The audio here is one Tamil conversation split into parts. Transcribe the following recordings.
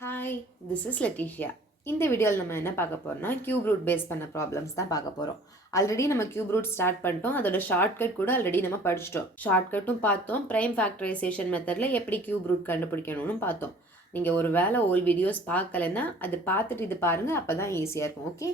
Hi, this is லெட்டிஷியா. இந்த வீடியோவில் நம்ம என்ன பார்க்க போகிறோம்னா கியூப் ரூட் பேஸ் பண்ண ப்ராப்ளம்ஸ் தான் பார்க்க போகிறோம். ஆல்ரெடி நம்ம கியூப் ரூட் ஸ்டார்ட் பண்ணிட்டோம். அதோட ஷார்ட்கட் கூட ஆல்ரெடி நம்ம படிச்சிட்டோம். ஷார்ட்கட்டும் பார்த்தோம். ப்ரைம் ஃபேக்டரைசேஷன் மெத்தடில் எப்படி கியூப் ரூட் கண்டுபிடிக்கணும்னு பார்த்தோம். நீங்கள் ஒரு வேளை ஓல்ட் வீடியோஸ் பார்க்கலன்னா அது பார்த்துட்டு இது பாருங்கள், அப்போ தான் ஈஸியாக இருக்கும். ஓகே,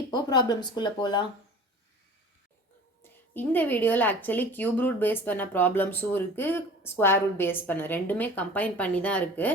இப்போது ப்ராப்ளம்ஸ்குள்ளே போகலாம். இந்த வீடியோவில் ஆக்சுவலி கியூப் ரூட் பேஸ் பண்ண ப்ராப்ளம்ஸும் இருக்குது, ஸ்கொயர் ரூட் பேஸ் பண்ண ரெண்டுமே கம்பைன் பண்ணி தான் இருக்குது.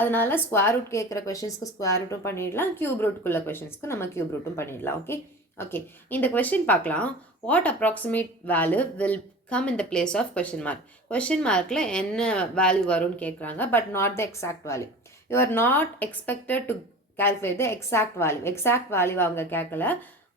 அதனால ஸ்கொயர் ரூட் கேட்குற கொஷின்ஸ்க்கு ஸ்கொயர் ரூட்டும் பண்ணிடலாம், கியூப் ரூட்டுக்குள்ள கொஷின்ஸ்க்கு நம்ம கியூப் ரூட்டும் பண்ணிடலாம். ஓகே ஓகே இந்த கொஷின் பார்க்கலாம். What approximate value will come in the place of question mark. Question மார்க்கில் என்ன வேல்யூ வரும்னு கேட்குறாங்க, but not the exact value. You are not expected to calculate the exact value. Exact value அவங்க கேட்கல,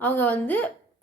அவங்க வந்து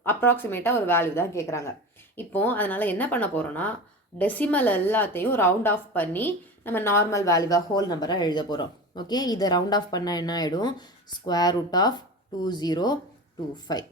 அப்ராக்சிமேட்டாக ஒரு வேல்யூ தான் கேட்குறாங்க. இப்போது அதனால் என்ன பண்ண போகிறோன்னா, டெசிமல் எல்லாத்தையும் ரவுண்ட் ஆஃப் பண்ணி நம்ம நார்மல் வேல்யூவாக ஹோல் நம்பராக எழுத போகிறோம். ஓகே, இதை ரவுண்ட் ஆஃப் பண்ணால் என்ன ஆகிடும், square root of 2025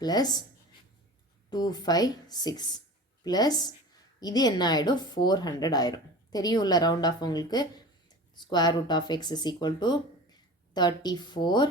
plus 256 plus இது என்ன ஆகிடும் 400 ஆயிடும். தெரியும்ல ரவுண்ட் ஆஃப் உங்களுக்கு. Square root of x is equal to 34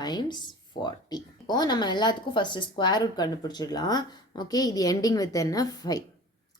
times 40. இப்போது நம்ம எல்லாத்துக்கும் ஃபஸ்ட்டு ஸ்கொயர் ரூட் கண்டுபிடிச்சிடலாம். ஓகே, இது எண்டிங் வித் என்ன 5.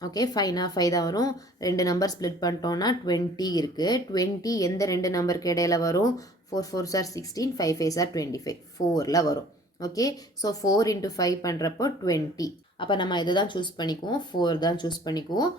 ஓகே, 5 தான் வரும். ரெண்டு நம்பர் ஸ்ப்ளிட் பண்ணிட்டோன்னா 20 இருக்குது. 20 எந்த ரெண்டு நம்பருக்கு இடையில வரும், 4 4s are 16, 5 5s are 25, 4ல் வரும். ஓகே, ஸோ 4 into 5 பண்ணுறப்போ 20. அப்போ நம்ம இதை தான் சூஸ் பண்ணிக்குவோம், 4 தான் சூஸ் பண்ணிக்குவோம்.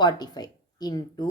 45 into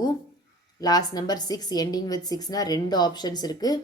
last number 6 ending with 6னா ரெண்டு ஆப்ஷன்ஸ் இருக்குது.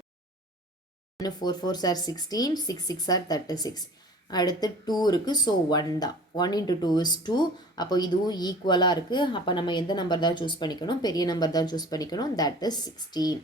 4 4s are 16, 6 6 are 36. அடுத்து 2 இருக்குது, ஸோ 1 தான். 1 into 2 is 2. அப்போ இதுவும் ஈக்குவலாக இருக்குது. அப்போ நம்ம எந்த நம்பர் தான் சூஸ் பண்ணிக்கணும், பெரிய நம்பர் தான் சூஸ் பண்ணிக்கணும். தட் இஸ் 16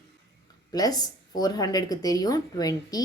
ப்ளஸ் 400க்கு தெரியும் 20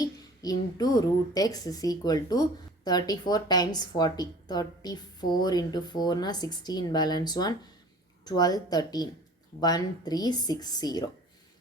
into root x is equal to 34 times 40. 34 into 4னா 16 balance 1 12 13 1360.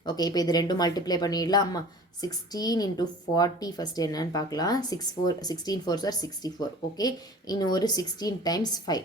Okay, இப்போ இது ரெண்டும் மல்டிப்ளை பண்ணிடலாம். அம்மா 16 into 40 ஃபஸ்ட்டு என்னன்னு பார்க்கலாம். 16 4s are 64. ஓகே, இன்னும் ஒரு 16 times 5.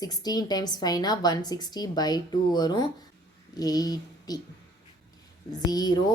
16 times 5னா 160 by 2 வரும். 80 0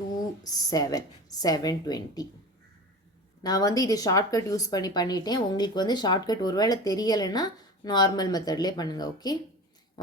2 7 720. நான் வந்து இது ஷார்ட்கட் யூஸ் பண்ணிட்டேன். உங்களுக்கு வந்து ஷார்ட்கட் ஒருவேளை தெரியலைன்னா நார்மல் மெத்தட்லேயே பண்ணுங்கள். ஓகே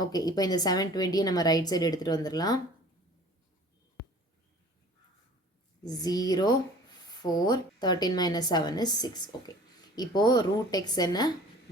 ஓகே இப்போ இந்த 720 நம்ம ரைட் சைடு எடுத்துகிட்டு வந்துடலாம். 0 4 13 minus 7 is 6. ஓகே, இப்போது ரூட் எக்ஸ் என்ன,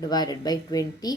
டிவைடட் பை 20,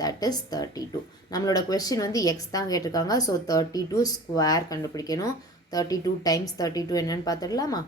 தட் இஸ் 32. நம்மளோட கொஸ்டின் வந்து எக்ஸ் தான் கேட்டிருக்காங்க. ஸோ 32 ஸ்கொயர் கண்டுபிடிக்கணும். 32 டைம்ஸ் 32 என்னன்னு பார்த்துடலாமா.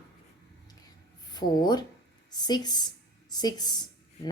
4 6 6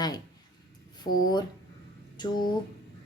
9 4 2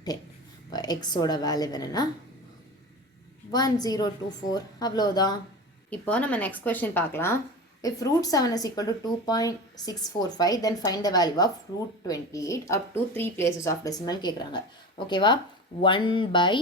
10. இப்போ எக்ஸோட வேல்யூ என்னென்னா 1024. அவ்வளோதான். இப்போ நம்ம நெக்ஸ்ட் கொஸ்டின் பார்க்கலாம். If root 7 is equal to 2.645, then find the value of root 28 up to 3 places of decimal கேட்குறாங்க. ஓகேவா, 1 by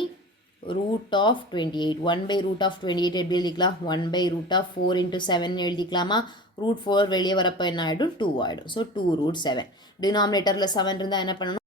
root of 28. 1 by root of 28 எப்படி எழுதிக்கலாம், 1 by root of 4 into 7 எழுதிக்கலாமா. root 4 வெளியே வரப்போ என்ன ஆகிடும், 2 ஆகிடும். So 2 root 7. டினாமினேட்டரில் 7 இருந்தால் என்ன பண்ணணும்,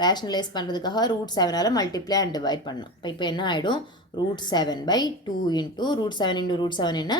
ரேஷ்னலைஸ் பண்ணுறதுக்காக ரூட் 7ஆல் மல்டிப்ளை அண்ட் டிவைட் பண்ணணும். இப்போ என்ன ஆகிடும், root 7 by 2 into root 7 into root 7 என்ன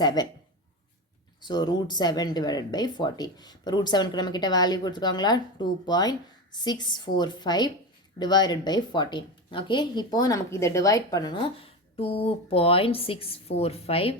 7. So root 7 divided by 14. இப்போ ரூட் 7க்கு நம்மக்கிட்ட வேல்யூ கொடுத்துருக்காங்களா, 2.645 டிவைடட் பை 14. ஓகே, இப்போது நமக்கு இதை டிவைட் பண்ணணும். 2.645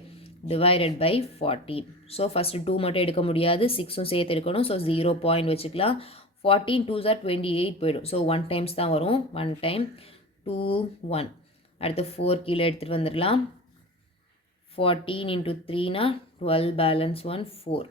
டிவைடட் பை 14. ஸோ ஃபஸ்ட்டு 2 மட்டும் எடுக்க முடியாது, 6ம் சேர்த்து எடுக்கணும். ஸோ 0 பாயிண்ட் வச்சுக்கலாம். 14 2s are 28 போயிடும். ஸோ 1 டைம்ஸ் தான் வரும். 1 டைம் 2 1. அடுத்து 4 கீழே எடுத்துகிட்டு வந்துடலாம். 14 into 3னா 12 balance 1 4.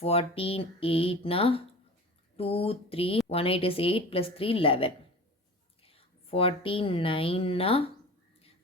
14 8னா 2 3 1 8 is 8 plus 3 11. 14 9னா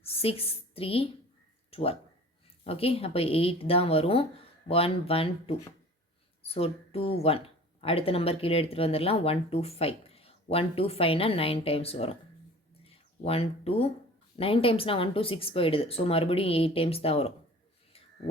6 3 12. Okay, அப்போ 8 தான் வரும். 1 1 2. ஸோ 2 1. அடுத்த நம்பர் கீழே எடுத்துகிட்டு வந்துடலாம். 125. 125னா 9 டைம்ஸ் வரும். 12 9 டைம்ஸ்னால் 126 போயிடுது. ஸோ மறுபடியும் 8 டைம்ஸ் தான் வரும்.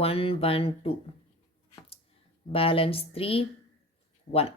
112 பேலன்ஸ் 3 1.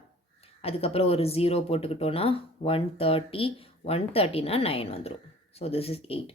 அதுக்கப்புறம் ஒரு 0 போட்டுக்கிட்டோன்னா 130. 130னா 9 வந்துடும். ஸோ திஸ் இஸ் 8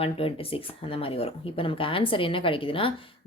126 அந்த மாதிரி வரும். இப்போ நமக்கு ஆன்சர் என்ன கிடைக்குதுன்னா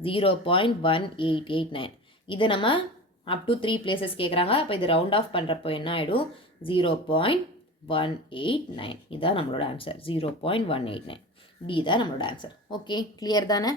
0.1889. இதை நம்ம அப் டு 3 பிளேசஸ் கேட்குறாங்க. அப்போ இது ரவுண்ட் ஆஃப் பண்ணுறப்போ என்ன ஆகிடும் 0.189. இதுதான் நம்மளோட ஆன்சர் 0.189. டி தான் நம்மளோட ஆன்சர். ஓகே, கிளியர் தானே?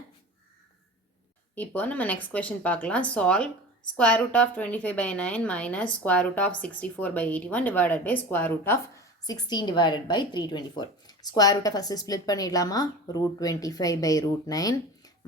இப்போ நம்ம நெக்ஸ்ட் கொஸ்டின் பார்க்கலாம். Solve square root of 25/9 minus square root of 64/81 divided by square root of 16 divided by 324. Square root first split பண்ணிடலாமா? root 25 by root 9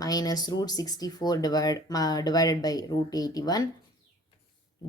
minus root 64 divided by root 81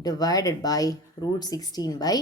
divided by root 16 by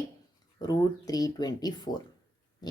root 324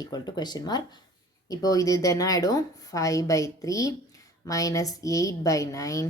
equal to question mark. இப்போ இது then ஆயிடும் 5/3 minus 8/9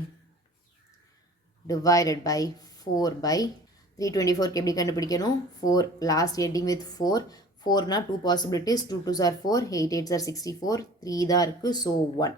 divided by 4/324. எப்படி கண்டுபிடிக்கணும்? 4 last ending with 4. 4 2 possibilities, 2 2s are 4, 8 8s are 64, 3 தான் இருக்குது. ஸோ 1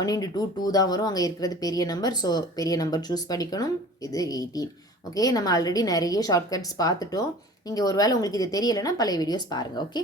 1 into 2 2 தான் வரும். அங்கே இருக்கிறது பெரிய நம்பர். ஸோ பெரிய நம்பர் சூஸ் பண்ணிக்கணும். இது 18. ஓகே, நம்ம ஆல்ரெடி நிறைய ஷார்ட்கட்ஸ் பார்த்துட்டோம். நீங்கள் ஒருவேளை உங்களுக்கு இது தெரியலைன்னா பழைய வீடியோஸ் பாருங்கள். ஓகே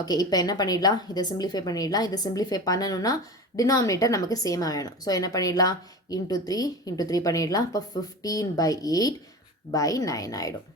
ஓகே இப்போ என்ன பண்ணிடலாம்? இதை சிம்பிளிஃபை பண்ணிடலாம். இதை சிம்பிளிஃபை பண்ணணும்னா டினாமினேட்டர் நமக்கு சேம் ஆகணும். ஸோ என்ன பண்ணிடலாம்? இன்ட்டு 3 பண்ணிடலாம். இப்போ 15/8/9 ஆகிடும்.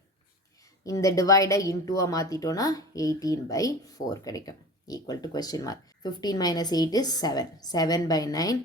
இந்த டிவைடை இன்டூவாக மாற்றிட்டோன்னா 18/4 கிடைக்கும். Equal to question mark. 15 minus 8 is 7. 7/9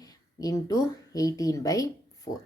into 18/4.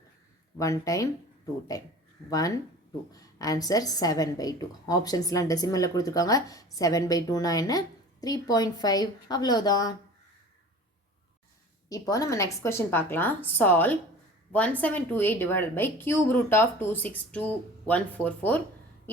1 time 2 time 1 2. Answer 7/2. ஆப்ஷன்ஸ்லாம் டெசிமலில் கொடுத்துருக்காங்க. 7/2னா என்ன? 3.5. அவ்வளோதான். இப்போ நம்ம நெக்ஸ்ட் கொஸ்டின் பார்க்கலாம். Solve 1728 divided by cube root of 262144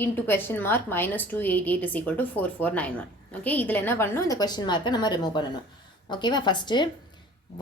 into question mark minus 288 is equal to 4491. Okay, இதில் என்ன பண்ணணும்? இந்த கொஸ்டின் மார்க்கை நம்ம ரிமூவ் பண்ணணும். ஓகேவா? ஃபஸ்ட்டு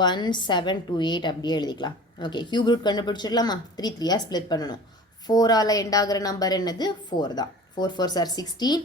1728 அப்படியே எழுதிக்கலாம். ஓகே, கியூப் ரூட் கண்டுபிடிச்சிடலாமா? 3 3 ஸ்ப்ளிட் பண்ணணும். 4ஆல் எண்ட் ஆகிற நம்பர் என்னது? 4 தான். 4 4s are 16,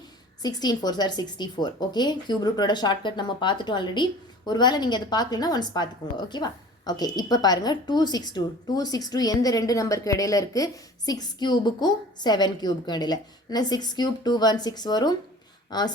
16 4s are 64. Okay, cube ரூட்டோட ஷார்ட்கட் நம்ம பார்த்துட்டோம் ஆல்ரெடி. ஒருவேளை நீங்கள் அதை பார்க்கலன்னா ஒன்ஸ் பார்த்துக்கோங்க. ஓகேவா? ஓகே, இப்போ பாருங்கள் 262 எந்த ரெண்டு நம்பருக்கு இடையில இருக்குது? 6 கியூபுக்கும் 7 கியூபுக்கும் இடையில. ஏன்னா 6 கியூப் 216 வரும்,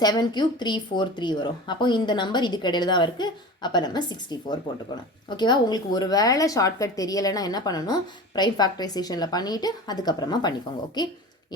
7 கியூப் 343 வரும். அப்போ இந்த நம்பர் இதுக்கு இடையில தான் இருக்குது. அப்போ நம்ம 64 போட்டுக்கணும். ஓகேவா? உங்களுக்கு ஒரு வேளை ஷார்ட்கட் தெரியலைன்னா என்ன பண்ணணும்? ப்ரைம் ஃபேக்டரைசேஷனில் பண்ணிவிட்டு அதுக்கப்புறமா பண்ணிக்கோங்க. Okay,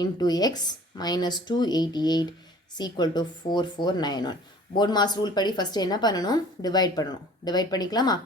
into x minus 288 equal to 4491. BODMAS rule படி ஃபஸ்ட்டு என்ன பண்ணணும்? டிவைட் பண்ணணும். டிவைட் பண்ணிக்கலாமா?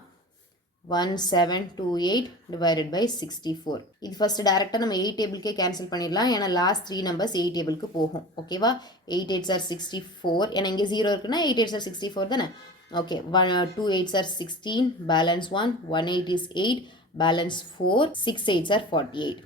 1728 divided by 64. இது ஃபஸ்ட்டு டேரெக்டாக நம்ம 8 டேபிளுக்கே கேன்சல் பண்ணிடலாம். ஏன்னா லாஸ்ட் 3 நம்பர்ஸ் 8 டேபிளுக்கு போகும். ஓகேவா? 8 8s are 64. ஏன்னா இங்கே 0 இருக்குன்னா 8 8s are 64 தானே? Okay, 2 8s are 16, balance 1, 1 8 is 8, balance 4, 6 8s are 48.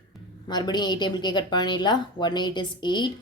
மறுபடியும் 8 டேபிளுக்கே கட் பண்ணிடலாம். 1 8 is 8,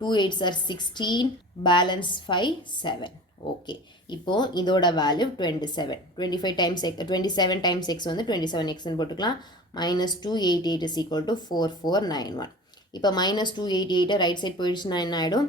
2 8s are 16, balance 5 7. Okay, இப்போது இதோட வேல்யூ 27. 27 டைம்ஸ் எக்ஸ் வந்து 27xன்னு போட்டுக்கலாம். Minus 288 is equal to 4491. இப்போ மைனஸ் 288 ரைட் சைட் போயிடுச்சுன்னா என்ன ஆகிடும்?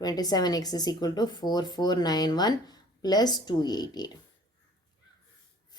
27x is equal to 4491 plus 288.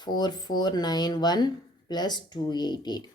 4491 plus 288.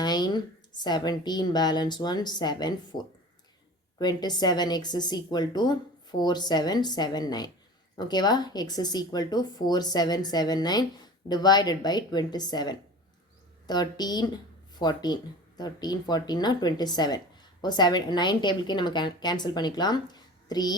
9 17 balance 1 7 4. 27x is equal to 4779. ஓகேவா? x is equal to 4779 divided by 27. 13 14 னா 27. இப்போ 9 டேபிளுக்கே நம்ம கேன்சல் பண்ணிக்கலாம். 3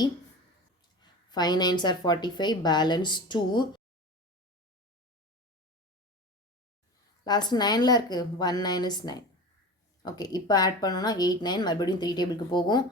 5 9s are 45, பேலன்ஸ் 2. லாஸ்ட் 9ல் இருக்குது. 1 9 is 9. ஓகே, இப்போ ஆட் பண்ணோன்னா 8 9 மறுபடியும் 3 டேபிளுக்கு போகும்.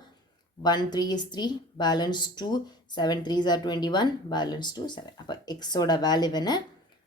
1 3 is 3, balance 2, 7 3s are 21, balance 2 7. அப்போ எக்ஸோட வேல்யூ என்ன?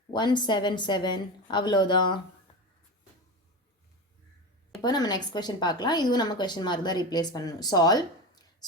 177. அவ்வளோதான். இப்போ நம்ம நெக்ஸ்ட் கொஸ்டின் பார்க்கலாம். இதுவும் நம்ம கொஸ்டின் மார்க் தான் ரீப்ளேஸ் பண்ணணும். Solve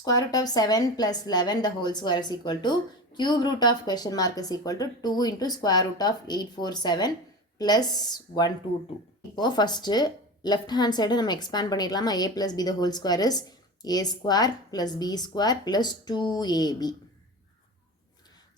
square root of 7 plus 11 the whole square is equal to cube root of question mark is equal to 2 into square root of 847 plus 122. இப்போ ஃபஸ்ட்டு லெஃப்ட் ஹேண்ட் சைடு நம்ம எக்ஸ்பேண்ட் பண்ணிடலாமா? a plus b the whole square is a square plus b square plus 2ab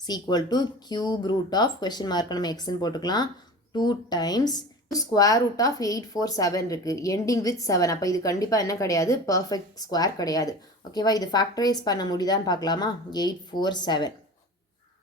is equal to cube root of question mark நம்ம xன்னு போட்டுக்கலாம். 2 times square root of 847 இருக்குது, ending with 7. அப்போ இது கண்டிப்பாக என்ன கிடையாது? பர்ஃபெக்ட் ஸ்கொயர் கிடையாது. ஓகேவா? இது ஃபேக்டரைஸ் பண்ண முடியுதான்னு பார்க்கலாமா? 847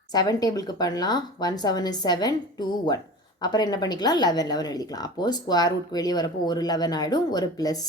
7 டேபிளுக்கு பண்ணலாம். 1 7 is 7, 2 1. அப்புறம் என்ன பண்ணிக்கலாம், 11 11 எழுதிக்கலாம். அப்போது ஸ்கொயர் ரூட்க்கு வெளியே வரப்போ ஒரு 11 ஆகிடும், ஒரு ப்ளஸ்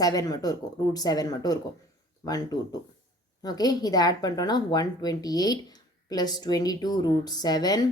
7 மட்டும் இருக்கும், ரூட் 7 மட்டும் இருக்கும். 1 2 2. ஓகே, இதை ஆட் பண்ணிட்டோன்னா 128 ப்ளஸ் 22 ரூட் 7.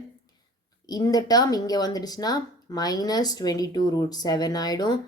இந்த டேர்ம் இங்கே வந்துடுச்சுன்னா மைனஸ் 22 ரூட் 7 ஆகிடும்,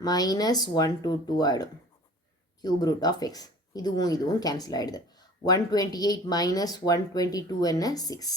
மைனஸ் 122 ஆகிடும். கியூப் ரூட் ஆஃப் எக்ஸ், இதுவும் கேன்சல் ஆகிடுது. 128 மைனஸ் 122 என்ன, 6.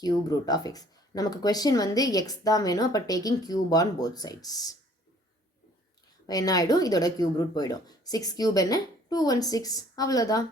Cube root of x. நமக்கு கொஸ்டின் வந்து எக்ஸ் தான் வேணும், அப்போ taking cube on both sides. என்ன ஆகிடும், இதோட கியூப் ரூட் போயிடும். 6 கியூப் என்ன, 216. அவ்வளோதான்,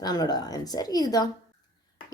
நம்மளோட ஆன்சர் இதுதான்.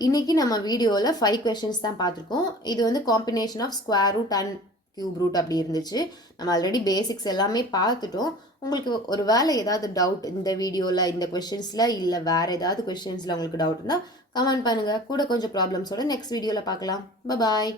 இன்றைக்கி நம்ம வீடியோவில் 5 கொஷின்ஸ் தான் பார்த்துருக்கோம். இது வந்து combination of square root and cube root அப்படி இருந்துச்சு. நம்ம ஆல்ரெடி பேசிக்ஸ் எல்லாமே பார்த்துட்டோம். உங்களுக்கு ஒரு வேளை ஏதாவது டவுட் இந்த வீடியோவில் இந்த கொஷின்ஸில் இல்லை வேறு ஏதாவது கொஷின்ஸில் உங்களுக்கு டவுட் இருந்தால் கமெண்ட் பண்ணுங்கள். கூட கொஞ்சம் ப்ராப்ளம்ஸோட நெக்ஸ்ட் வீடியோவில் பார்க்கலாம். பாய்.